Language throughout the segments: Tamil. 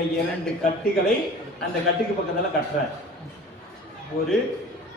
என்கின்ற 2 கட்டுகளை அந்த கட்டுக்கு பக்கத்துல கட்டுறார். ஒரு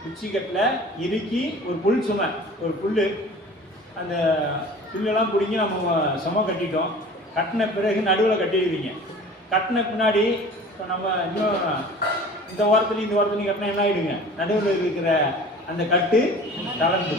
குச்சி கட்டில் இறுக்கி ஒரு புல் சுமை, ஒரு புல், அந்த புல்லெல்லாம் பிடிங்கி நம்ம சுமை கட்டிட்டோம். கட்டின பிறகு நடுவில் கட்டிடுவீங்க. கட்டின பின்னாடி இப்போ நம்ம இன்னும் இந்த ஓரத்துலையும் கட்டினா என்ன ஆகிடுங்க, நடுவில் இருக்கிற அந்த கட்டு தளர்ந்து.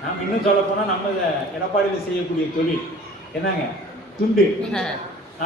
நாம் இன்னும் சொல்ல போனால் நம்ம எடப்பாடியில் செய்யக்கூடிய தொழில் என்னங்க, துண்டு.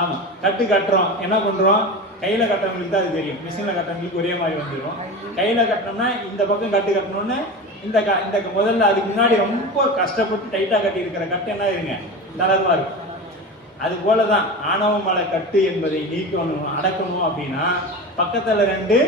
ஆமாம், கட்டு கட்டுறோம். என்ன பண்ணுறோம், கையில் கட்டுறவங்களுக்கு தான் அது தெரியும், மிஷினில் கட்டுறவங்களுக்கு ஒரே மாதிரி வந்துடும். கையில் கட்டினோம்னா இந்த பக்கம் கட்டு கட்டணும்னு இந்த முதல்ல அதுக்கு முன்னாடி ரொம்ப கஷ்டப்பட்டு டைட்டாக கட்டி இருக்கிற கட்டு என்ன ஆயிருங்க, தளர்வாக இருக்கும். அது போல தான் ஆணவ மலை கட்டு என்பதை நீக்கணும், அடக்கணும் அப்படின்னா பக்கத்தில் 2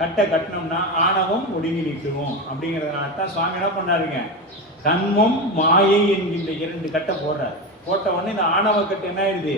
கட்டை கட்டினோம்னா ஆணவம் ஒடுங்கி நிற்கும். அப்படிங்கிறதுனால தான் சுவாமி என்ன பண்ணாருங்க, கண்மம் மாயை என்கின்ற 2 கட்டை போடுறார். போட்ட உடனே இந்த ஆணவ கட்டு என்ன ஆயிடுது,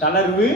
தளர்வு